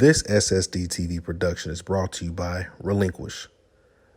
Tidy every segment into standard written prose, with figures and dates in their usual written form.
This SSD TV production is brought to you by Relinquish.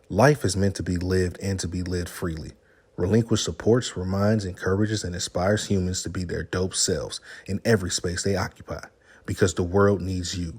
Life is meant to be lived and to be lived freely. Relinquish supports, reminds, encourages, and inspires humans to be their dope selves in every space they occupy, because the world needs you,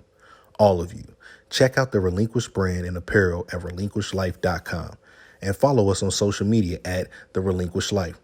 all of you. Check out the Relinquish brand and apparel at relinquishlife.com and follow us on social media at The Relinquish Life.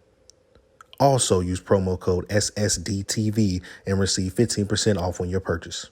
Also use promo code SSDTV and receive 15% off on your purchase.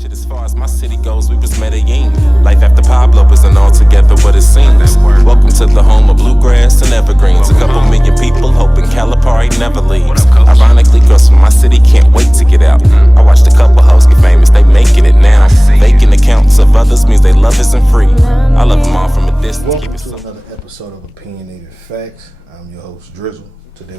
Shit, as far as my city goes, we was Medellin. Life after Pablo isn't altogether what it seems. Welcome to the home of bluegrass and evergreens. A couple million people hoping Calipari never leaves. Ironically, girls from my city can't wait to get out. I watched a couple hoes get famous, they making it now. Faking accounts of others means they love isn't free. I love them all from a distance. Welcome to another episode of Opinionated Facts. I'm your host, Drizzle. Today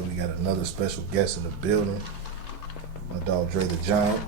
we got another special guest in the building. My dog, Dré The Giant.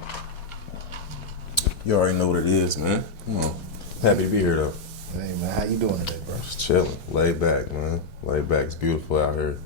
You already know what it is, man. Come on. Happy to be here, though. Hey, man, how you doing today, bro? Just chilling. Laid back, man. Laid back. It's beautiful out here.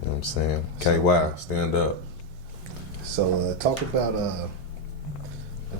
You know what I'm saying? KY, stand up. So, talk about the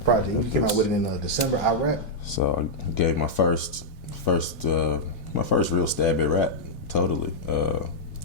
project. You came out with it in December, Irap. So, I gave my first real stab at rap, totally.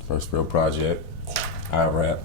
First real project, Irap.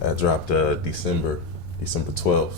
I dropped December 12th.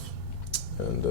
And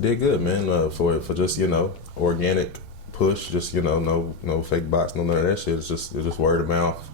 did good, man. For just organic push, just no fake box, no none of that shit. It's just word of mouth,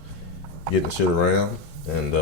getting the shit around, and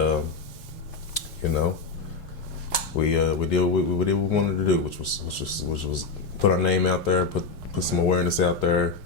we did what we wanted to do, which was put our name out there, put some awareness out there,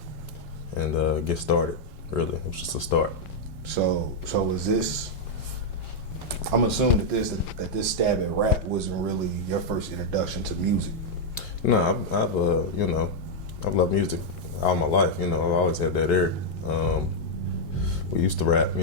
and get started. Really, it was just a start. So was this? I'm assuming that this stab at rap wasn't really your first introduction to music. No, I've loved music all my life. I've always had that ear. We used to rap,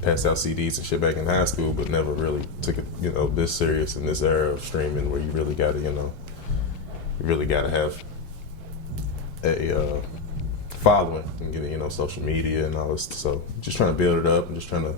pass out CDs and shit back in high school, but never really took it, this serious in this era of streaming where you really gotta, have a following and get, social media and all this. So just trying to build it up and just trying to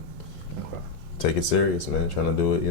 take it serious, man. Trying to do it,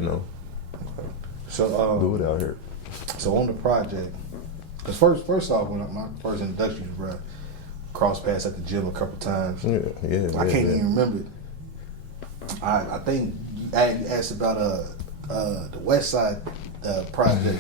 So do it out here. So on the project, because first off, when my first introduction to rap, crossed paths at the gym a couple times. Yeah. I can't even remember it. I think you asked about the West Side project.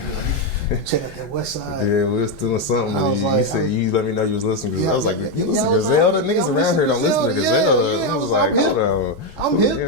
Check out that West Side. Yeah, we was doing something. You said you let me know you was listening. I was like, you listen to Griselda? Niggas around here don't listen to Griselda. I was like, hold on. I'm hip.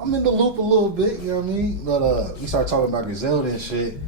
I'm in the loop a little bit. You know what I mean? But we started talking about Griselda and shit,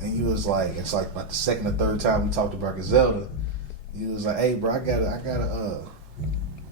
and he was like, it's like about the second or third time we talked about Griselda. He was like, hey, bro, I got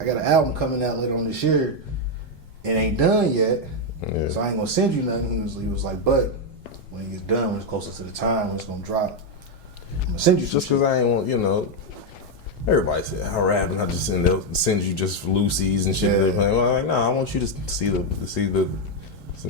an album coming out later on this year. It ain't done yet, so I ain't gonna send you nothing. He was like, but when it gets done, when it's closer to the time, when it's gonna drop, I'm gonna send you some just because I ain't want, everybody said, I rap and I just they'll send you just loosies and shit. Yeah. Well, I'm like, no, I want you to see I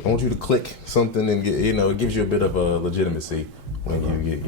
want you to click something and get, it gives you a bit of a legitimacy when you get,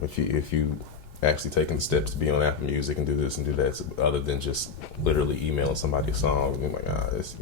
if you actually taking the steps to be on Apple Music and do this and do that, other than just literally emailing somebody a song and being like, I just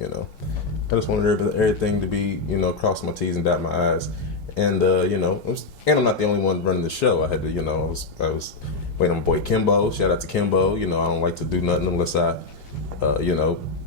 wanted everything to be, cross my T's and dot my I's. And I'm not the only one running the show. I had to, I was waiting on my boy Kimbo. Shout out to Kimbo. I don't like to do nothing unless I,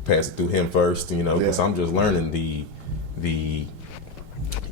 pass it through him first. Because I'm just learning the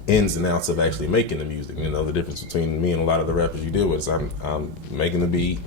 ins and outs of actually making the music. The difference between me and a lot of the rappers you deal with is I'm making the beat,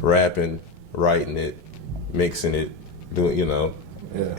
rapping, writing it, mixing it, doing.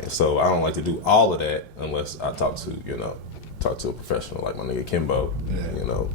So I don't like to do all of that unless I talk to a professional like my nigga Kimbo,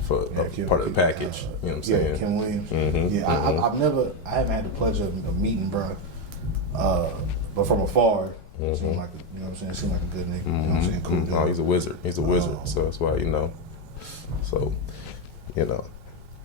for part of the package. You know what I'm saying? Kim Williams. Mm-hmm. Yeah, mm-hmm. I haven't had the pleasure of meeting, bro. But from afar, seemed like seemed like a good nigga. You know what I'm saying? Cool. No, he's a wizard. He's a wizard. So that's why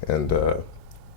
and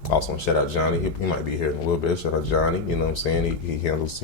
also shout out Johnny. He might be here in a little bit. Shout out Johnny. You know what I'm saying? He handles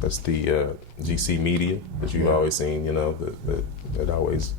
that's the GC media that you've always seen, that always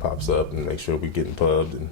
pops up and make sure we getting pubbed and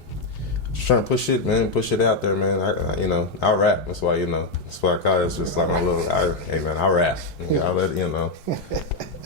Just trying to push shit, man. Push it out there, man. I rap. That's why, that's why I call it. It's just like my little, hey, man, I rap. I'll let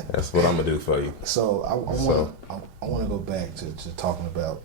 that's what I'm gonna do for you. So I want to go back to talking about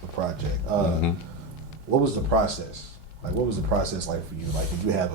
the project. What was the process? Like, what was the process like for you? Like, did you have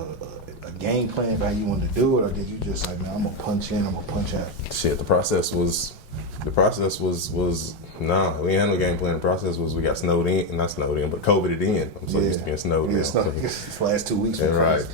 a game plan for how you wanted to do it, or did you just like, man, I'm gonna punch in, I'm gonna punch out? Shit, the process was nah, we had no game plan. The process was we got snowed in, not snowed in, but COVIDed in. I'm so used to being snowed in. This last 2 weeks. Right.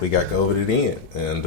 We got COVIDed in, and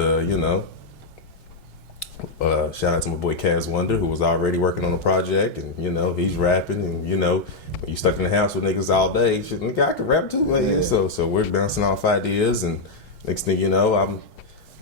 shout out to my boy Kaz Wonder, who was already working on the project, and he's rapping, and when you stuck in the house with niggas all day, shit, nigga, I can rap too. Like, yeah. So we're bouncing off ideas, and next thing you know,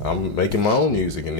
I'm making my own music, and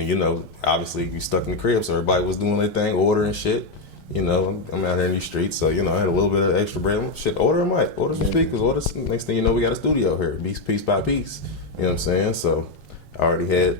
obviously you stuck in the crib, so everybody was doing their thing, ordering shit. I'm out here in these streets, so I had a little bit of extra bread. Shit, order a mic, order some speakers, next thing you know, we got a studio here, piece by piece. You know what I'm saying? So I already had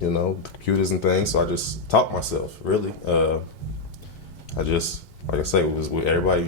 the computers and things, so I just taught myself, really. I just, like I say, it was with everybody,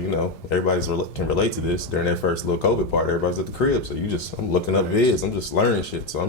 everybody's can relate to this. During that first little COVID part, everybody's at the crib, so I'm looking up vids, I'm just learning shit. So I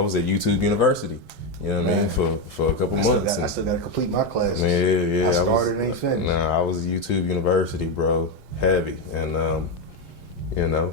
was at YouTube University, you know what I mean, for a couple months. I still got to complete my classes. Yeah. I started and ain't finished. Nah, I was at YouTube University, bro, heavy, and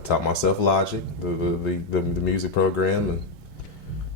taught myself Logic, the music program, and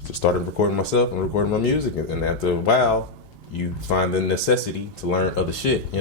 just started recording myself and recording my music, and after a while, you find the necessity to learn other shit.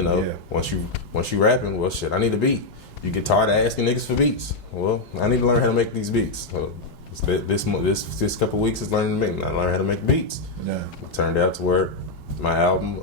Once you rapping, well, shit, I need a beat. You get tired of asking niggas for beats. Well, I need to learn how to make these beats. So this couple weeks is learn how to make beats. Yeah. It turned out to where my album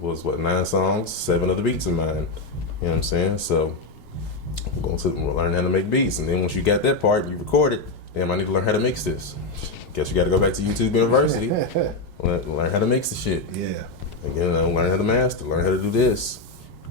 was 9 songs, 7 of the beats in mine. You know what I'm saying? So I'm going to learn how to make beats, and then once you got that part, you record it. Damn, I need to learn how to mix this. Guess you got to go back to YouTube University. Learn how to mix the shit. Yeah. And, learn how to master. Learn how to do this.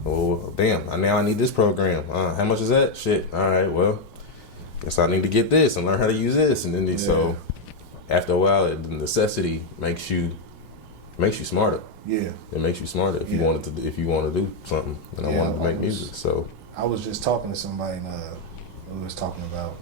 Oh, damn. Now I need this program. How much is that? Shit. All right, well, guess I need to get this and learn how to use this. And then so after a while, the necessity makes you smarter. Yeah. It makes you smarter if you want to do something. And I wanted to make music. So I was just talking to somebody, and we was talking about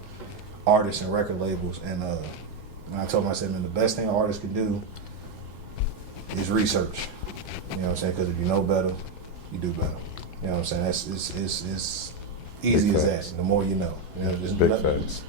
artists and record labels, and I told him, I said, man, the best thing an artist can do is research. You know what I'm saying? Because if you know better, you do better. You know what I'm saying? It's easy as that. The more you know. There's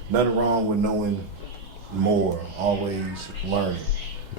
nothing wrong with knowing more. Always learning.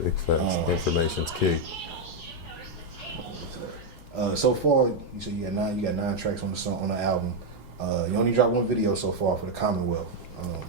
Big facts. Information's key. So far, you said you got 9 tracks on the album. You only dropped 1 video so far for the Commonwealth.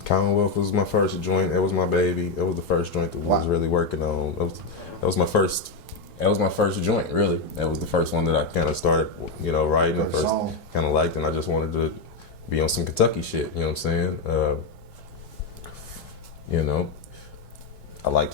Commonwealth was my first joint. That was my baby. That was the first joint that we was really working on. That was my first joint, really. That was the first one that I kind of started, writing. The first kind of liked, and I just wanted to be on some Kentucky shit. You know what I'm saying? I liked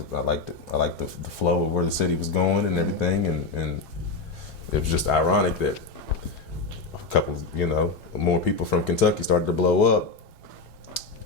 the flow of where the city was going and everything, and it was just ironic that a couple, more people from Kentucky started to blow up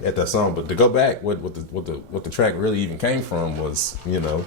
at that song. But to go back, what the track really even came from was, I'm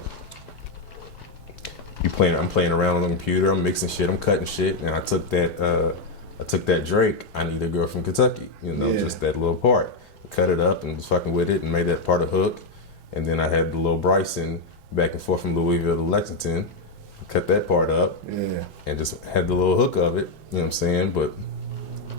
playing around on the computer, I'm mixing shit, I'm cutting shit, and I took that Drake, I Need a Girl from Kentucky, just that little part, cut it up and was fucking with it and made that part a hook, and then I had the little Bryson back and forth from Louisville to Lexington, cut that part up, and just had the little hook of it, you know what I'm saying? But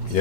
I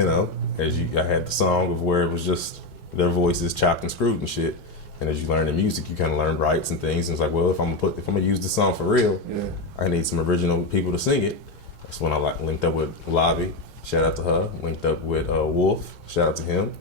had the song of where it was just their voices chopped and screwed and shit. And as you learn the music, you kind of learn rights and things. And it's like, well, if I'm gonna use this song for real, I need some original people to sing it. That's when I linked up with Lavi, shout out to her. Linked up with Wolf, shout out to him.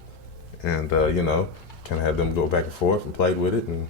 And kind of had them go back and forth and played with it. And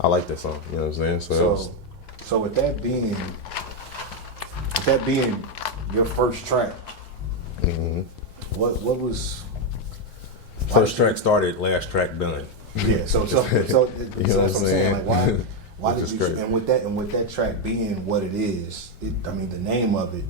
I like that song. You know what I'm saying? So with that being your first track, what was first track started, last track done. Yeah, so you know what I'm saying? Like why did you? And with that track being what it is, the name of it,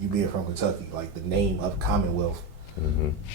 you being from Kentucky, like the name of Commonwealth,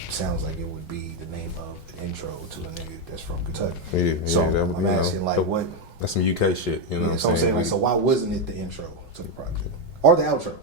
sounds like it would be the name of the intro to a nigga that's from Kentucky. I'm asking what? That's some UK shit, you know what I'm saying? So I'm saying, so why wasn't it the intro to the project or the outro?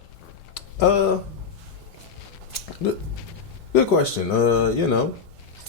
The Good question. You know,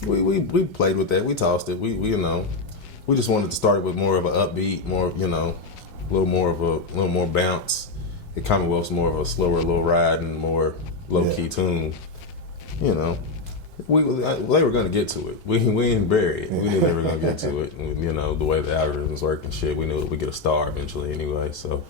we played with that. We tossed it. We you know, we just wanted to start with more of an upbeat, more you know, a little more bounce. The Commonwealth's more of a slower little ride and more low key tune. You know, they were gonna get to it. We didn't bury it. We knew they were gonna get to it. And, you know, the way the algorithms work and shit, we knew we'd get a star eventually anyway. So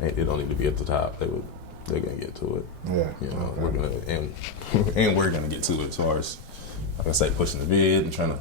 it don't need to be at the top. They're gonna get to it. Yeah. You know, we're gonna and we're gonna get to it as far as like I say, pushing the vid and trying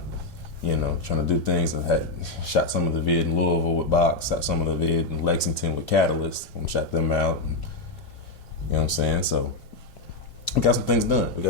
to do things. I had shot some of the vid in Louisville with Box, shot some of the vid in Lexington with Catalyst, and shot them out. And, you know what I'm saying? So we got some things done. You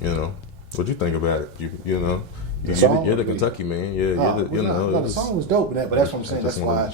know, what'd you think about it? You know, you're the Kentucky man. Yeah, the song was dope, but that's what I'm saying. That's why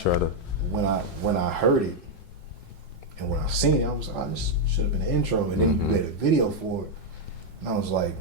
when I heard it and when I seen it, I was like, oh, this should have been an intro. And then you made a video for it, and I was like,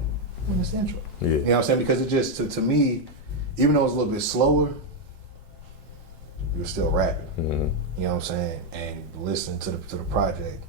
when is the intro? Yeah. You know what I'm saying? Because it just to me, even though it was a little bit slower, you were still rapping. Mm-hmm. You know what I'm saying? And listening to the project,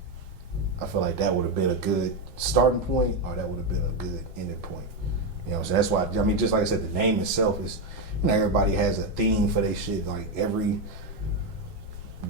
I feel like that would have been a good starting point, or that would have been a good ending point. You know what I'm saying? That's why, I mean, just like I said, the name itself is, you know, everybody has a theme for their shit. Like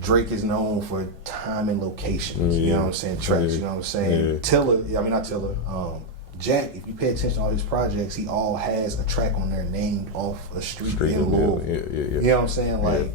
Drake is known for time and locations. You know what I'm saying? Tracks. You know what I'm saying? Yeah. Jack, if you pay attention to all his projects, he all has a track on there named off a street in Louisville. Yeah. You know what I'm saying? Like,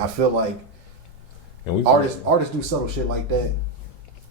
I feel like and artists do subtle shit like that,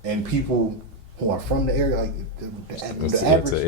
and people who are from the area, like the average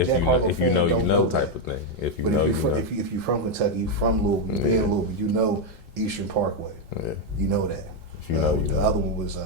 Jack Harlow if you fan know, don't you know that. type of thing. If you're from Kentucky, you from Louisville, you in Louisville, you know Eastern Parkway. Yeah. You know that. If you know, the other one was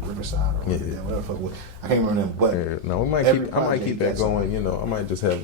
Riverside or whatever the fuck it was. I can't remember them, but no, I might keep that going. You know, I might just have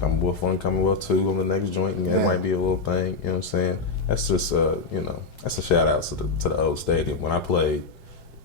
Commonwealth 1, Commonwealth 2 on the next joint, and that might be a little thing. You know what I'm saying? That's just that's a shout out to the old stadium. When I played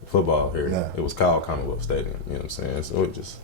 football here, it was called Commonwealth Stadium. You know what I'm saying? So it just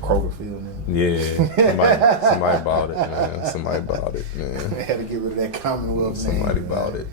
Kroger Field now. Yeah, somebody bought it, man. Somebody bought it, man. They had to get rid of that Commonwealth Somebody name, bought man. it.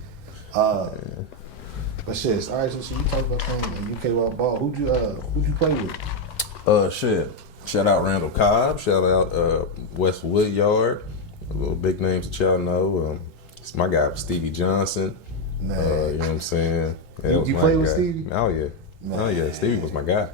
But shit, all right. So you talk about playing UK Wild Ball. Who'd you play with? Shit. Shout out Randall Cobb. Shout out West Woodyard. Little big names that y'all know. It's my guy Stevie Johnson. You know what I'm saying? Yeah, you play with Stevie? Oh yeah. Oh yeah. Stevie was my guy.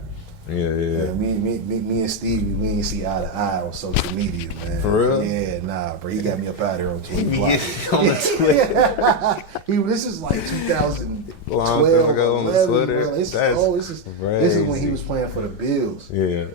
Yeah. Me and Stevie, we ain't see eye to eye on social media, man. For real? Yeah, nah, bro. He got me up out here on Twitter. On the Twitter. This is like 2012. Long time ago on the 11, Twitter. Bro. This is when he was playing for the Bills. Yeah.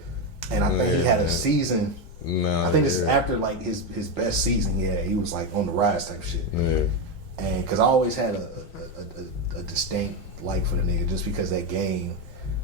And I think he had a season. No, I think this is after like his best season. Yeah, he was like on the rise type shit. Yeah. And because I always had a distinct like for the nigga, just because that game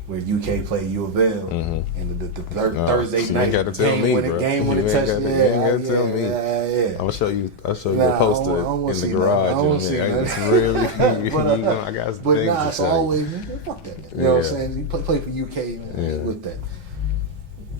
where UK played U of L and the Thursday night game winning touchdown. You ain't gotta tell me. Yeah. I'm gonna show you. I'll show you a poster in the garage. It's really, you know, I got some things to it's say. always fuck that. You know what I'm saying? He play for UK, man. With that.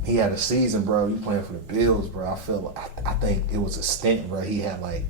He had a season, bro. You playing for the Bills, bro. I think it was a stint, bro. He had like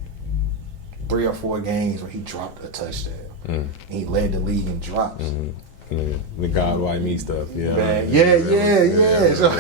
3 or 4 games where he dropped a touchdown. He led the league in drops. Yeah, the God Why Me stuff. Yeah, man. Yeah. So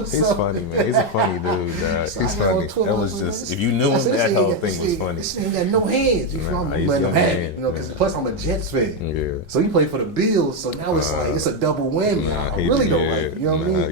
he's funny, man. He's a funny dude, dog. He's funny. That was just, if you knew him, that whole thing was funny. This nigga got no hands. You feel me? Letting him have it. You know, because plus I'm a Jets fan. Yeah. So he played for the Bills. So now it's like it's a double whammy. I really don't like it. You know what I mean?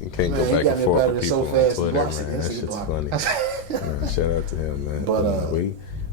You can't go back and forth with people on Twitter, man. That shit's funny. Shout out to him, man. But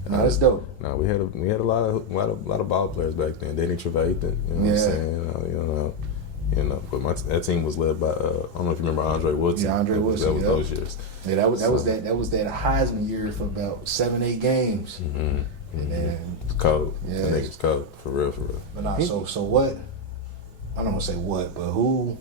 no, that's dope. No, we had a lot of ball players back then. Danny Trevathan, you know what I'm saying? You know, but that team was led by I don't know if you remember Andre Woodson. Yeah, Andre Woodson. That was those years. Yeah, that was that Heisman year for about 7-8 games. And then it's cold. Yeah, that nigga's cold for real. But nah, so what? I don't want to say what, but who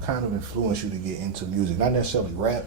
kind of influenced you to get into music? Not necessarily rap,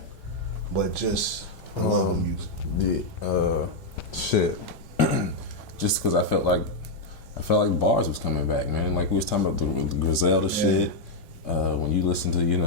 but just love of music. Shit. Just because I felt like bars was coming back, man. Like we was talking about the Griselda shit. When you listen to, you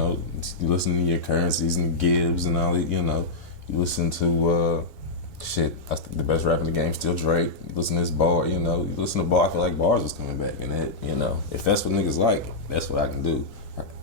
listen to your Currencies and Gibbs and all that, you listen to shit, that's the best rapper in the game. Still Drake. You listen to this bar, you know. You listen to bar. I feel like bars is coming back, and that, you know, if that's what niggas like, that's what I can do,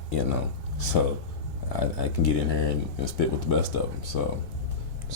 you know. So I can get in here and spit with the best of them. So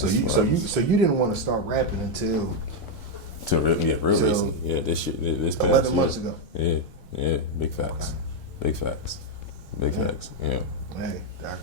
you didn't want to start rapping until real recent. Yeah, this shit. This past 11 months ago. Yeah. Big facts. Big facts. Yeah. Hey, I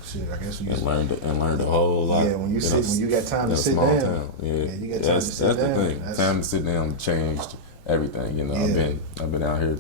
guess you learned a whole lot. Yeah, when you got time to sit down. Town. Yeah, you got time to sit down. That's the thing. Time to sit down changed everything. You know, I've been out here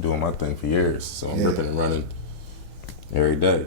doing my thing for years, so I'm ripping and running every day.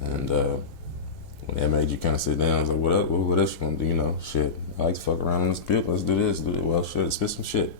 And when that made you kind of sit down, I was like, what else you gonna do? You know, shit. I like to fuck around in this spit. Let's do this. Well, shit, spit some shit.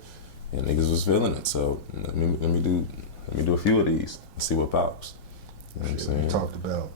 And niggas was feeling it. So let me do a few of these and see what pops. You know what I'm saying? We talked about.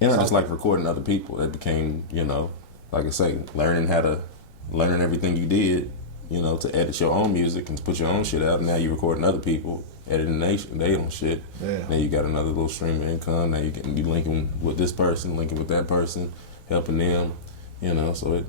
And I just like recording other people. That became, you know, like I say, learning everything you did, you know, to edit your own music and to put your own shit out. Now you're recording other people, editing they own shit. Yeah. Now you got another little stream of income. Now you can be linking with this person, linking with that person, helping them, you know. So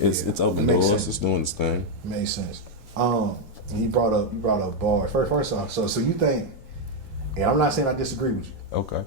it's open doors. Sense. It's doing its thing. Makes sense. You brought up bars. First off, so you think, and I'm not saying I disagree with you. Okay.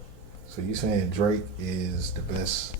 So you saying Drake is the best?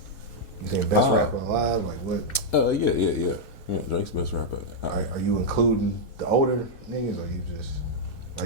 You saying best rapper alive? Like what? Yeah. Drake's best rapper. Are you including the older niggas, or are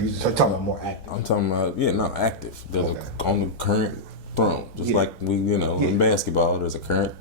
you just talking about more active? I'm talking about active. There's on the current throne, just like we, you know, in basketball. There's a current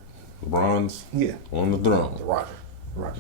LeBron's on the throne. Roger.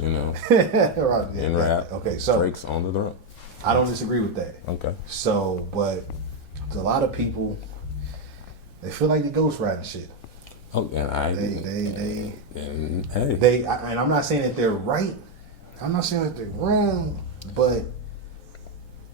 You know, Roger. In rap. Okay, so Drake's on the throne. I don't disagree with that. Okay. So, but a lot of people, they feel like they ghostwriting shit. Oh, and and I'm not saying that they're right. I'm not saying that they're wrong, but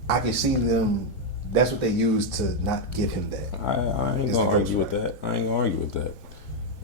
I can see them. That's what they use to not give him that. I ain't gonna argue with that.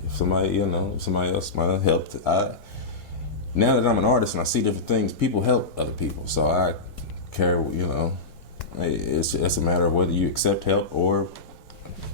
If somebody else might have helped, now that I'm an artist and I see different things, people help other people. So I care, you know. It's a matter of whether you accept help or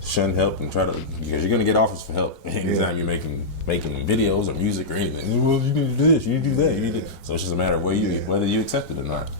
shun help and try to, because you're gonna get offers for help anytime you're making videos or music or anything. Well, you need to do this, you need to do that, you need to. So it's just a matter of whether you accept it or not.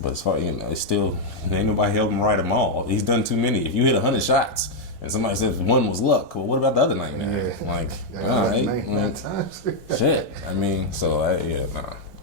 But as far, you know, it's still ain't nobody helping write them all. He's done too many. If you hit 100 shots and somebody says one was luck, well, what about the other 99? Yeah. Like, all right, 99 times. Shit. I mean, so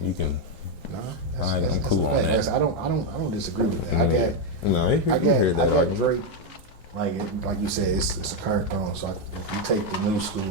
you can. I'm cool on that. I don't disagree with that. I got Drake. Like you said, it's a current throne. So if you take the new school,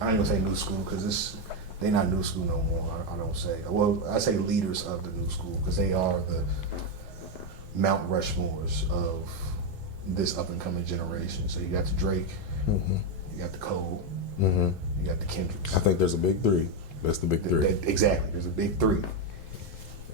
I ain't gonna say new school because they not new school no more. I don't say. Well, I say leaders of the new school because they are the Mount Rushmores of this up and coming generation. So you got the Drake, you got the Cole, you got the Kendricks. I think there's a big three. That's the big three. Exactly. There's a big three.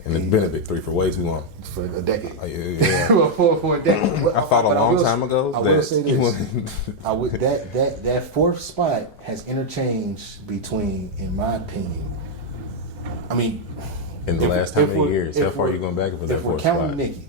And it's been a big three for way too long. For a decade. Yeah. Well, for a decade. I thought a long time ago. I will say this. That fourth spot has interchanged between, in my opinion, I mean, in the last how many years? How far are you going back with that fourth spot? If we're counting Nicki.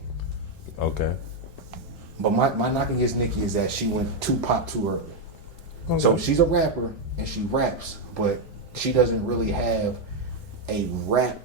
Okay. But my knock against Nicki is that she went too pop too early. Okay. So she's a rapper and she raps, but she doesn't really have a rap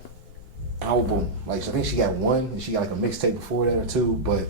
album. Like, I think she got one, and she got like a mixtape before that or two, but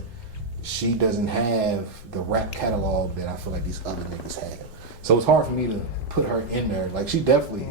she doesn't have the rap catalog that I feel like these other niggas have. So it's hard for me to put her in there. Like, she definitely,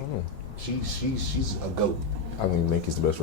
she's a GOAT. I think Nicki's the best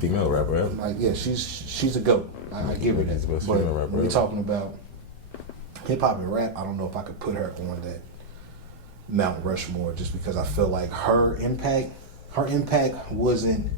female rapper ever. Like, yeah, she's a GOAT. I give her that. The best but female rapper when we're ever. talking about hip hop and rap, I don't know if I could put her on that Mount Rushmore just because I feel like her impact wasn't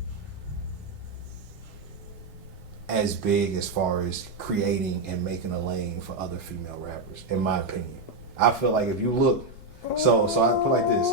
as big as far as creating and making a lane for other female rappers, in my opinion. I feel like if you look, so I put like this,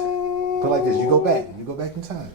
you go back in time.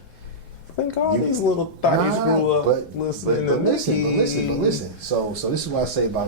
I think all these little thotties grew up listening to Nicki. But listen. So this is what I say by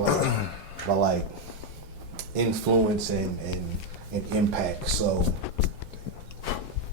like influence and impact. So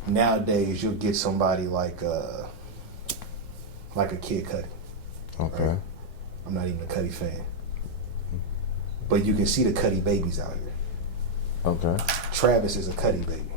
nowadays you'll get somebody like a Kid Cudi. Okay. Right? I'm not even a Cudi fan, but you can see the Cudi babies out here. Okay. Travis is a Cudi baby.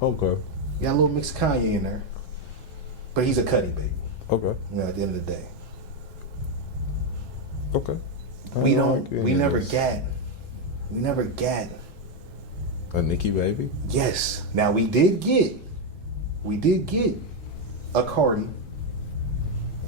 Okay. You got a little mix of Kanye in there. But he's a Cudi baby. Okay. You know, at the end of the day. Okay. We never got a Nicki baby. Yes. Now we did get a Cardi.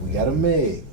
We got a Meg.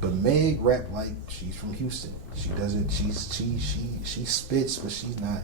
But Meg rap like she's from Houston. She doesn't. She spits, but she's not.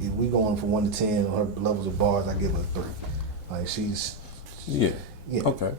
If we going from 1 to 10 on her levels of bars, I give her 3. Like she's. Yeah. Okay.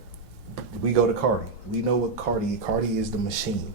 We go to Cardi. We know what Cardi is the machine.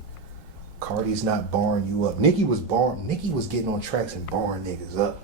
Cardi's not barring you up. Nicki was getting on tracks and barring niggas up.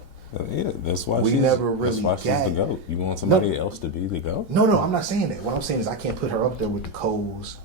Yeah, that's why she's the GOAT. You want somebody else to be the GOAT? No, I'm not saying that. What I'm saying is I can't put her up there with the Coles,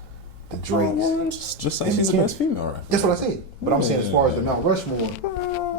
the Drakes. Well, just say she's the best female, right? That's what I said. But I'm saying as far as the Mount Rushmore,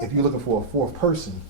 if you're looking for a fourth person.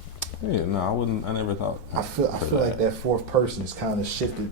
Yeah, no, I wouldn't. I never thought. I feel like that fourth person is kind of shifted.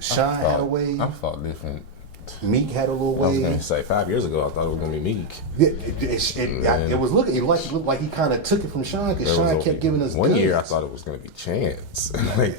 Shine had a wave. I thought different. Meek had a little wave. I was going to say 5 years ago, I thought it was going to be Meek. It looked like he kind of took it from Sean because Sean kept giving us. One year, I thought it was going to be Chance. Like,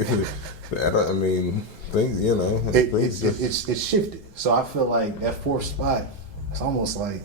I mean, things, you know, it shifted. So I feel like that fourth spot, it's almost like,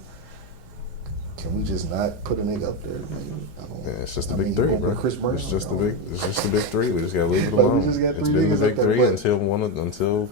can we just not put a nigga up there? It's just the big three, bro. Chris Brown, it's just the big three. We just gotta leave it alone. It's been the big three until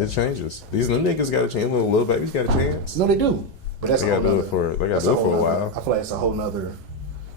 it changes. These new niggas got a chance. Little babies got a chance. No, they do. But that's they gotta do it for a while. I feel like it's a whole nother.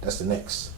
That's the next.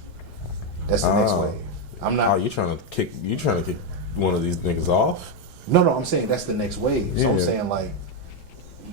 That's the next wave. I'm not. Oh, you trying to kick one of these niggas off? No, I'm saying that's the next wave. So I'm saying like.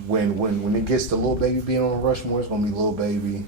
When it gets to Lil Baby being on the Rushmore, it's gonna be Lil Baby,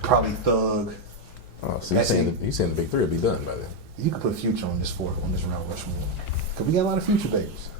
probably Thug. Oh, so he's saying the big three will be done by then. You could put Future on this round Rushmore, cause we got a lot of Future babies.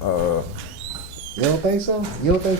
You don't think so? You don't think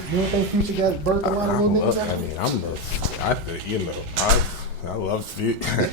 Future got birthed a lot of little niggas? I love Future.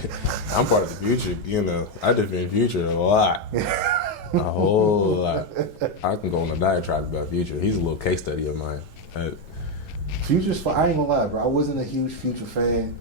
I'm part of the Future. You know, I defend Future a lot. A whole lot. I can go on a diatribe about Future. He's a little case study of mine. Future's fun. I ain't gonna lie, bro. I wasn't a huge Future fan.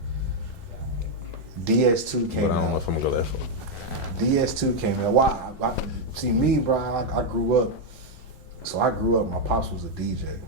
DS2 came out. But I don't know if I'm gonna go that far. DS2 came out. Why? See, me, bro, I grew up. So I grew up, my pops was a DJ.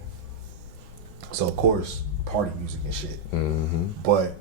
So, of course, party music and shit. Mm-hmm. But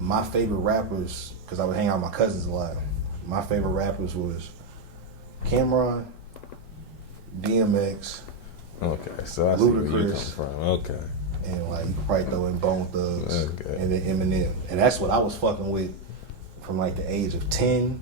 my favorite rappers, because I would hang out with my cousins a lot, my favorite rappers was Cameron, DMX, okay, so I see Ludacris, where you come from. Okay, and like you could probably throw in Bone Thugs, and then Eminem, and that's what I was fucking with from like the age of 10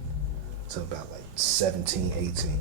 to about like 17, 18.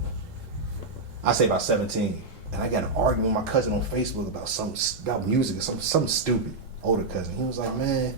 I say about 17, and I got an argument with my cousin on Facebook about music or something stupid. Older cousin, he was like, man,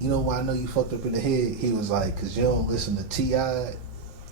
you know why I know you fucked up in the head? He was like, cause you don't listen to T.I.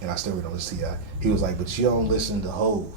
And I still really don't listen to T.I. He was like, but you don't listen to Hove.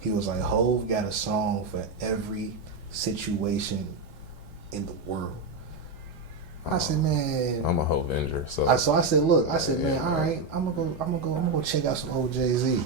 He was like, Hove got a song for every situation in the world. I said, man. I'm a Hovenger, so. I said, look, man, all right, I'm gonna go check out some old Jay-Z.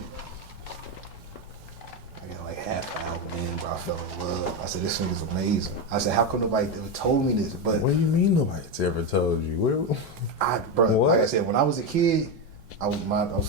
I got like half the album in, but I fell in love. I said, this thing is amazing. I said, how come nobody ever told me this? But what do you mean nobody's ever told you? Bro, like I said, when I was a kid, I was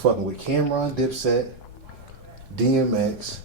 fucking with Cameron, Dipset, DMX,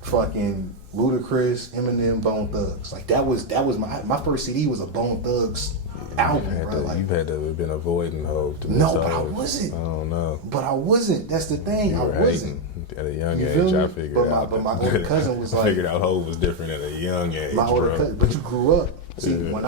fucking Ludacris, Eminem, Bone Thugs. Like that was my first CD was a Bone Thugs album, bro. You had to have been avoiding Hove. No, but I wasn't. I don't know. But I wasn't. That's the thing. I wasn't. At a young age, I figured out. But my older cousin was like. I figured out Hove was different at a young age, my older cousin, but you grew up. See, yeah. when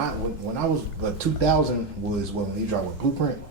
I was like 2000 was when you dropped with Blueprint.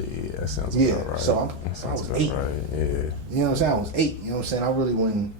Yeah, that sounds about right. So I was 8. Right. Yeah. You know what I'm saying? I was 8. You know what I'm saying? I really went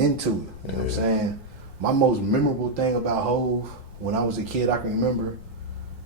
into it. You know what I'm saying? My most memorable thing about Hove when I was a kid, I can remember,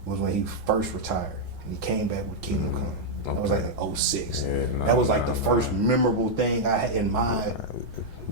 was when he first retired and he came back with Kingdom Come. That was like in 06. Yeah, that was like the first memorable thing I had in my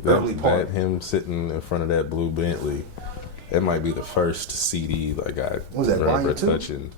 early part. Him sitting in front of that blue Bentley, that might be the first CD like I was that remember Volume 2? touching.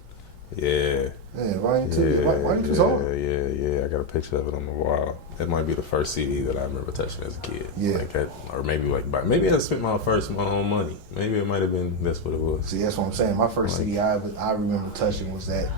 Yeah. Yeah, Volume 2. Volume 2's hard. Yeah. I got a picture of it on the wall. It might be the first CD that I remember touching as a kid. Yeah. Like that, or maybe maybe I spent my own money. Maybe it might have been that's what it was. See, that's what I'm saying. My first CD I remember touching was that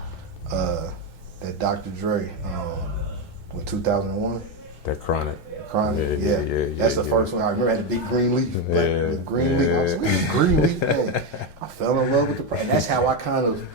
Dr. Dre, with 2001. That Chronic. Chronic, yeah. That's the first one. I remember I had a big green leaf. The green leaf. I was like, green leaf, man. I fell in love with the and that's how I kind of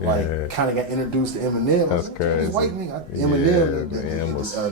got introduced to Eminem. That's crazy. This white nigga, Eminem,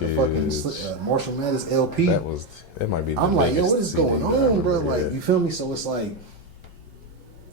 the fucking Marshall Mathers LP. That might be the I'm like, yo, biggest what is CD going that I on, bro? remember, Like, you feel me? So it's like,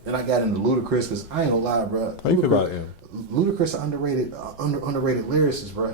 and I got into Ludacris because I ain't gonna lie, bro. How you feel about him? Ludacris underrated lyricist, bro.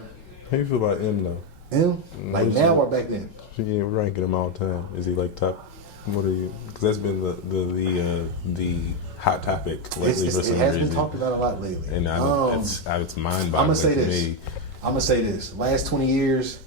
How you feel about him though? Him? Like now or back then? Yeah, we're ranking him all the time. Is he like top? What are you? Because that's been the hot topic lately. It has been talked about a lot lately. And I know it's mind-boggling I'm gonna say to this. me. I'm gonna say this. Last 20 years,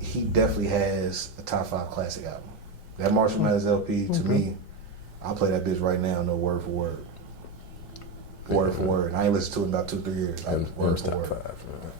he definitely has a top 5 classic album. That Marshall Mathers LP, to me, I'll play that bitch right now, no word for word. Word for word. I ain't listened to it in about 2-3 years. Him's top 5, man.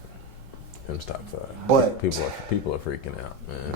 Him's top 5. But people are freaking out, man.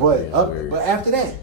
But after that,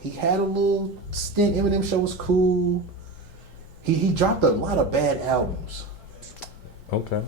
he had a little stint. Eminem show was cool. He dropped a lot of bad albums. Okay,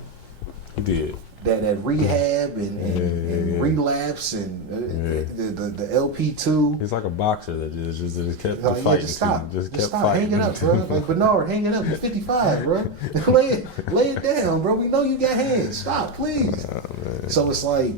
he did. That Rehab and Relapse and the LP2. He's like a boxer that just kept Like, fighting. just stop. Just Just kept stop. fighting. Hang it up, bro. Like Bernard, hang it up. You're 55, bro. lay it down, bro. We know you got hands. Stop, please. Oh, So it's like,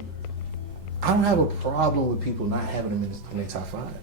I don't have a problem with people not having them in their top 5.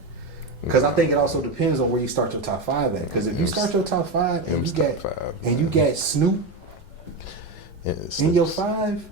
Because I think it also depends on where you start your top 5 at. Because if you start your top 5 and you got Snoop in your 5,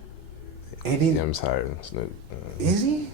and then M's higher than Snoop. Is he?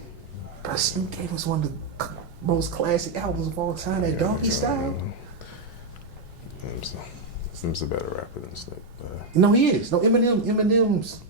Bro, Snoop gave us one of the most classic albums of all time, that Donkey Style. Snoop's a better rapper than Snoop. No, he is. No, Eminem's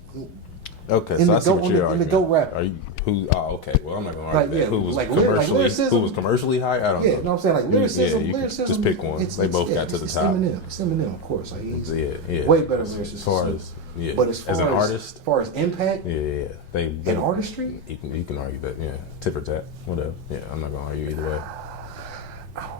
Okay, in so the I see GOAT- what in you're the arguing. GOAT rapper. Are you who? Oh, okay. Well, I'm not gonna Like, argue yeah, that. Who was like commercially? Who was lyricism. commercially high? I don't know. Yeah, no, I'm saying like lyricism. you can Lyricism. just pick one. They both got to the top. It's Eminem, of course. Like he's Yeah. way better lyricist. As far than as Snoop. But as far an artist, as far as impact yeah. They and artistry, you can argue that. Yeah, tip for tat, whatever. Yeah, I'm not gonna argue either way.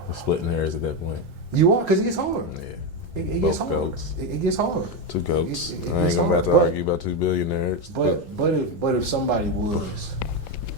We're splitting hairs at that point. you are, because it gets hard. Yeah. It Both gets hard. goats. It gets hard. Two goats. It I ain't gets gonna about to hard, argue about 2 billionaires. But if somebody was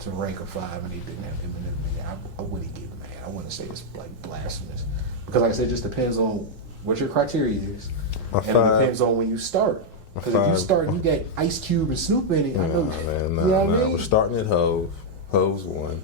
to rank a 5 and they didn't have Eminem, I wouldn't get mad. I wouldn't say it's like blasphemous, because like I said, it just depends on what your criteria is, A and it 5. depends on when you start. Because if you 5. start, you got Ice Cube and Snoop in it. I know. Man, You know what I mean? We're starting at Hove. Hove's 1.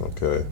Okay.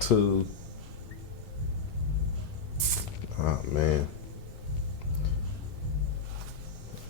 2. Oh man.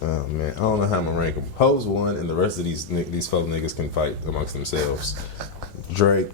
I don't know how I'm gonna rank them. Hove's 1, and the rest of these folk niggas can fight amongst themselves. Drake,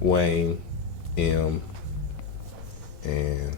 Wayne, M, and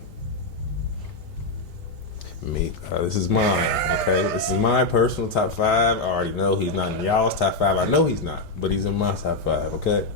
me. This is mine. Okay, this is my personal top 5. I already know he's not in y'all's top 5. I know he's not, but he's in my top 5. Okay.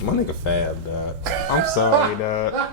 My nigga Fab, dog. I'm sorry, dog.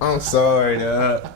I'm sorry, dog.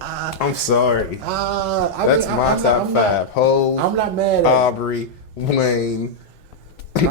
I'm sorry. That's my top 5. Hove, I'm not mad at Aubrey, Wayne,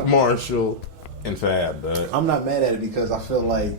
Marshall, and Fab, dog. I'm not mad at it because I feel like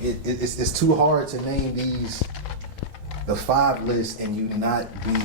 it's too hard to name the 5 lists and you not be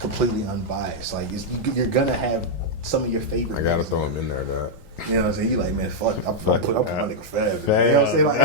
completely unbiased. Like you're gonna have some of your favorite. I gotta throw him in there, dog. You know what I'm saying? You like, man, fuck it. I'm put my nigga Fab. Fab. You know what I'm saying? Like,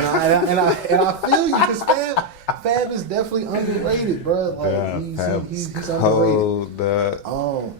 and I feel you, because Fab is definitely underrated, bro. Like he's cold, underrated.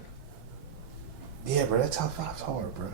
Yeah, bro, that top 5's hard, bro.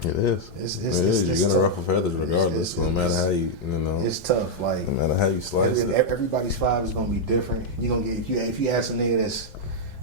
It is. It's You're gonna tough. ruffle feathers regardless, no matter how you know. It's tough. Like no matter how you slice it. Everybody's 5 is gonna be different. You gonna get if you ask a nigga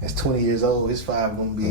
that's 20 years old, his 5 is gonna be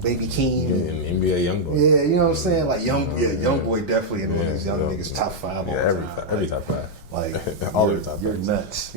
Baby Keem and NBA Youngboy. Yeah, you know what I'm saying? Like Youngboy definitely in one of these young niggas top 5 all the time. Every top 5. Like all the top 5. You're nuts.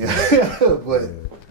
But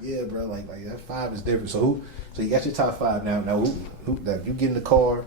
yeah, bro, like that 5 is different. So you got your top 5 now. Now who you get in the car,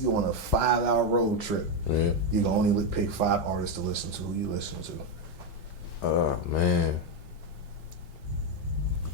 you on a 5-hour road trip. Yeah. You can only pick 5 artists to listen to. Who you listen to? Oh man.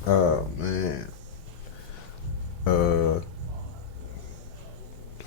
Oh man. For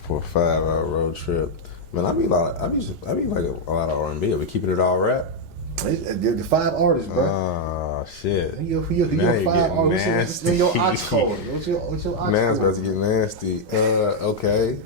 a 5-hour road trip. Man, I be like a lot of R&B. Are we keeping it all rap? The 5 artists, bro. Oh shit. Your Now you're 5 getting artists. nasty. What's your ox code? What's your ox code? Now it's about to get nasty. Okay.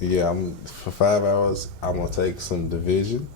Yeah, for 5 hours, I'm gonna take some Division.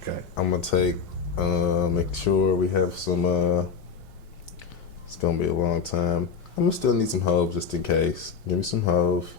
Okay. I'm gonna take make sure we have some it's gonna be a long time. I'm gonna still need some Hove just in case. Give me some Hove.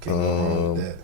Can't go wrong with that.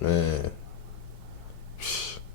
Man.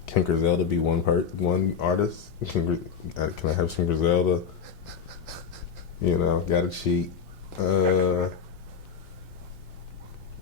Can Griselda be one artist? Can I have some Griselda? You know, gotta cheat.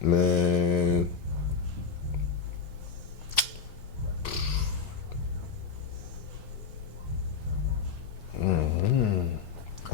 Man.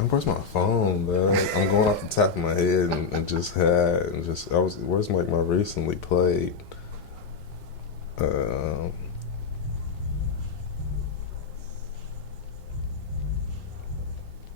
Where's my phone, man? I'm going off the top of my head and where's my recently played?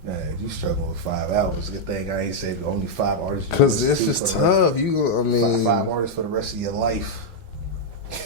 Man, you struggling with 5 hours. Good thing I ain't said only 5 artists. Because it's just tough. Five artists for the rest of your life.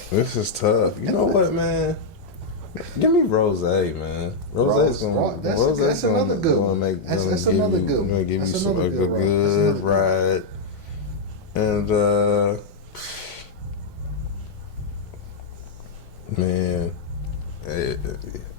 This is tough. You know what, man? Give me Rose, man. That's another good one. That's another good one. Gonna give you a good ride. And man,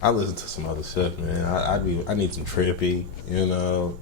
I listen to some other stuff, man. I need some Trippy, you know.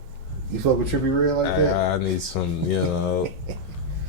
You fuck with Trippy Red like that? I need some, you know.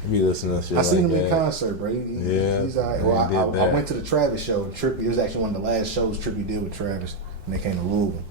Be listening to shit. I seen him in concert, bro. He's all right. Well, I went to the Travis show. Trippy, it was actually one of the last shows Trippy did with Travis, and they came to Louisville,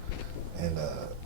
and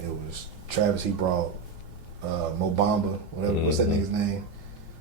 it was Travis. He brought Mo Bamba, whatever. What's that nigga's name?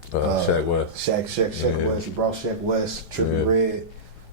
Shaq West. Shaq West. He brought Shaq West, Trippy Red,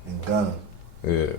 and Gunna. Yeah.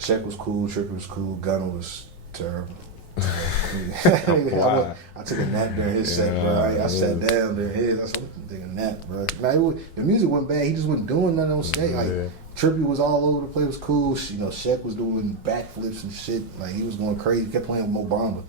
Shaq was cool. Trippy was cool. Gunna was terrible. Wow. I took a nap during his set, bro. I sat down during his. I said, I'm taking a nap, bro. Now, the music wasn't bad. He just wasn't doing nothing on stage. Like Trippy was all over the place. It was cool. You know, Shaq was doing backflips and shit. Like he was going crazy. He kept playing with Mo Bamba.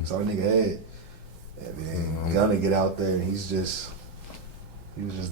That's all the nigga had. And then Gunna get out there and he was just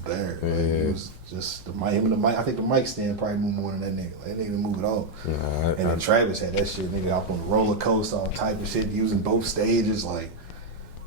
there. Yeah. Like, he was just the mic. I think the mic stand probably moved more than that nigga. Like, that nigga didn't move at all. And then Travis had that shit. Nigga up on the roller coaster, all type of shit, using both stages. Like,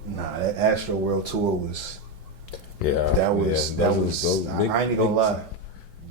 that Astro World tour was. Yeah. That was. I ain't even gonna lie.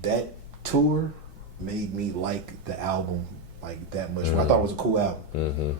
That tour made me like the album like that much. I thought it was a cool album.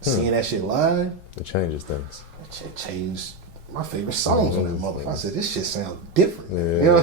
Seeing that shit live, it changes things. It changed my favorite songs on that motherfucker. I said, this shit sounds different. Yeah. You know?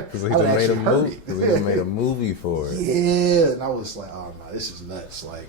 Because they made a movie for it. Yeah. And I was like, oh, no, this is nuts. Like,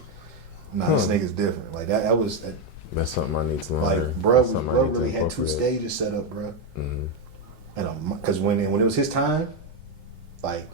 this nigga's different. Like, that's something I need to learn. Like, bro really had 2 stages set up, bro. And because when it was his time, like,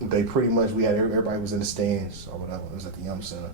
they pretty much, everybody was in the stands or whatever. It was at the Yum Center.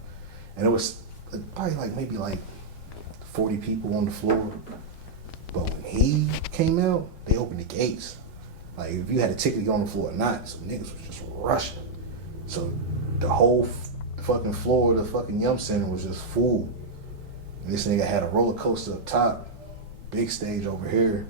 And it was probably maybe 40 people on the floor. But when he came out, they opened the gates. Like, if you had a ticket to get on the floor or not, so niggas was just rushing. So the whole fucking floor of the fucking Yum Center was just full. And this nigga had a roller coaster up top, big stage over here,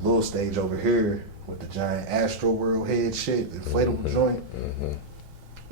little stage over here with the giant Astro World head shit, the inflatable joint.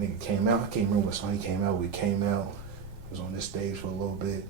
Nigga came out. I can't remember what song he came out. We came out. Was on this stage for a little bit.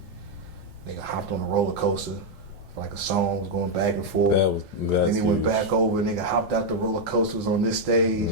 Nigga hopped on the roller coaster. Like a song was going back and forth. Then he went back over. Nigga hopped out the roller coaster. Was on this stage.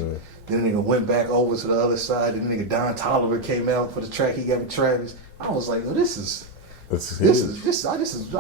Then the nigga went back over to the other side. Then the nigga Don Toliver came out for the track he got with Travis. I was like, oh, this is. I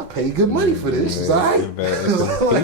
paid good money for this. This is all right. He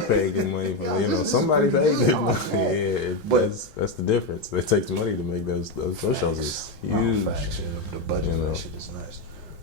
paid good money for it. You know, somebody paid good money. But that's the difference. It takes money to make those shows. It's huge. The budget for that shit is nice.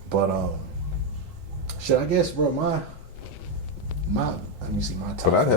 But shit, I guess, bro, my let me see my top. But I'd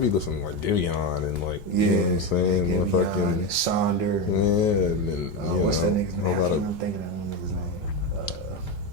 be listening to like Divion and like, you know what I'm saying? Divion and Sonder. Yeah, and then, what's that nigga's name? I can't even think of that one nigga's name.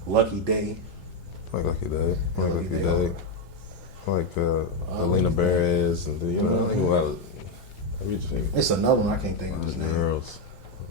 Lucky Day. I like Lucky Day. I like Elena Perez and it's another one I can't think of his name. Girls.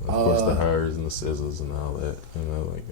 Of course, the hers and the scissors and all that. You know, like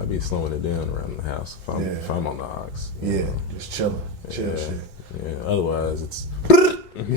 I be slowing it down around the house if I'm on the aux. Yeah, just chilling, chill shit. Yeah. Otherwise, it's you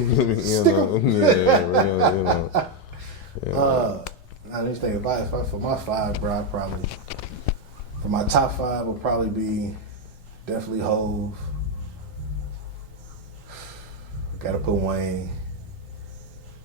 know. Now these things. If I for my 5, bro, for my top 5 would probably be definitely Hove. Gotta put Wayne.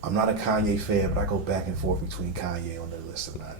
I'm not a Kanye fan, but I go back and forth between Kanye on the list or not.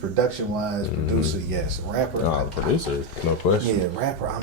Production wise, producer, yes. Rapper, producer, no question. Yeah, rapper, I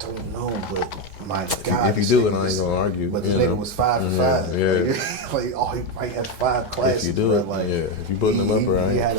don't know, but my God, if you do it, I ain't gonna argue. But this nigga was 5 for 5. Yeah. He probably had 5 classics. If you do it, if you putting them up, right? He had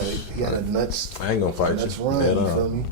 a nuts. I ain't gonna fight nuts you. Run, you feel me?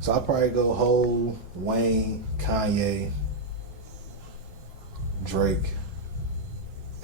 So I'll probably go Hov, Wayne, Kanye, Drake.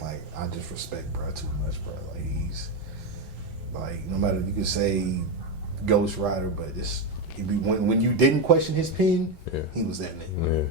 Like, I just respect bro too much, bro. Like, he's like, no matter, you could say Ghost Rider, but when you didn't question his pen, he was that nigga. Yeah.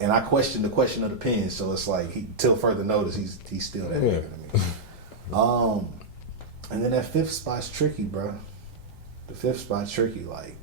And I questioned the question of the pen, so it's like till further notice, he's still that nigga to me. And then that 5th spot's tricky, bro. The 5th spot's tricky. Like,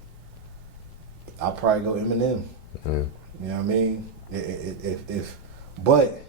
I'll probably go Eminem. You know what I mean? But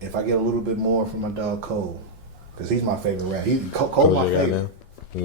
if I get a little bit more from my dog Cole, because he's my favorite rapper. Cole my favorite.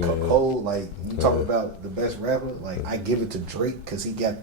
Cole, like, you talk about the best rapper, like, I give it to Drake because he's a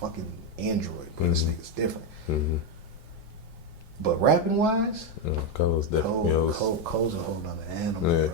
fucking android, but this nigga's different. But rapping wise, Cole's definitely Cole's a whole nother animal, bro.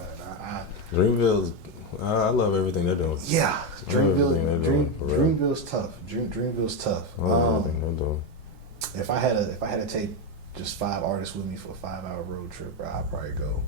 Dreamville's, I love everything they're doing. Yeah, Dreamville's tough. Dreamville's tough. I love everything they're doing. If I had to take just 5 artists with me for a 5-hour road trip, bro, I'd probably go.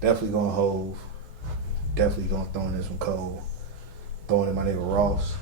Definitely going Hove. Definitely going throwing in some Cole. Throwing in my nigga Ross.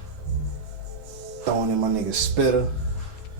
Throwing in my nigga Spitter.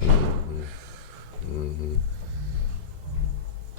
And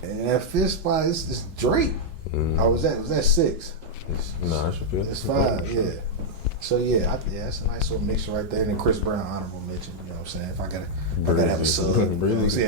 that 5th spot is Drake. Was that 6? No, I should feel it's 5. Yeah. So yeah, that's a nice little mixture right there. And then Chris Brown, honorable mention. You know what I'm saying? If I gotta have a sub. Breezy,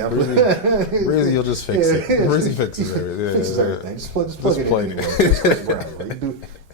you'll just fix it. Breezy fixes everything. Fixes everything. Just plug it in. It's Chris Brown. Like,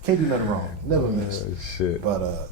can't do nothing wrong. Never miss. Shit. But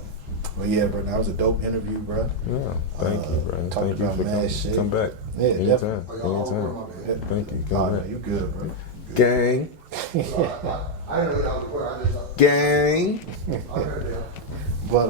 yeah, bro, that was a dope interview, bro. Yeah, thank you, bro. Talking Thank you about for mad shit. come back. Yeah, anytime. definitely. Thank you. Come back. You good, bro. Gang. Gang. But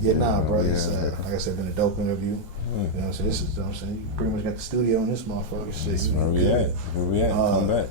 yeah, nah, bro. It's like I said, been a dope interview. You know what I'm saying? This is, you know what I'm saying, you pretty much got the studio on this motherfucker. Shit. Where we at? Come back.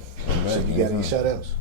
So you got any shout outs?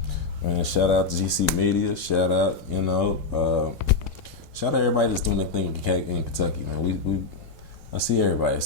Man, shout out to GC Media. Shout out, shout out everybody that's doing their thing in Kentucky, man. I see everybody. I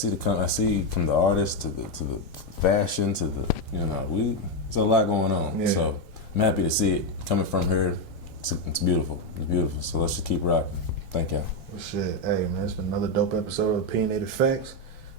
see from the artists to the fashion to the, there's a lot going on. Yeah. So I'm happy to see it coming from here. It's beautiful. It's beautiful. So let's just keep rocking. Thank y'all. Well, shit. Hey, man, it's been another dope episode of Opinionated Facts.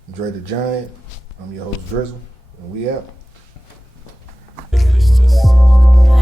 I'm Dré The Giant. I'm your host, Drizzle, and we out. I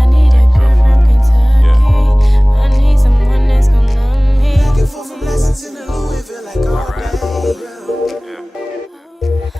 need a girl from Kentucky. I need someone that's gonna love me. Looking for some lessons in the Louisville like all day.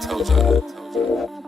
Told y'all that.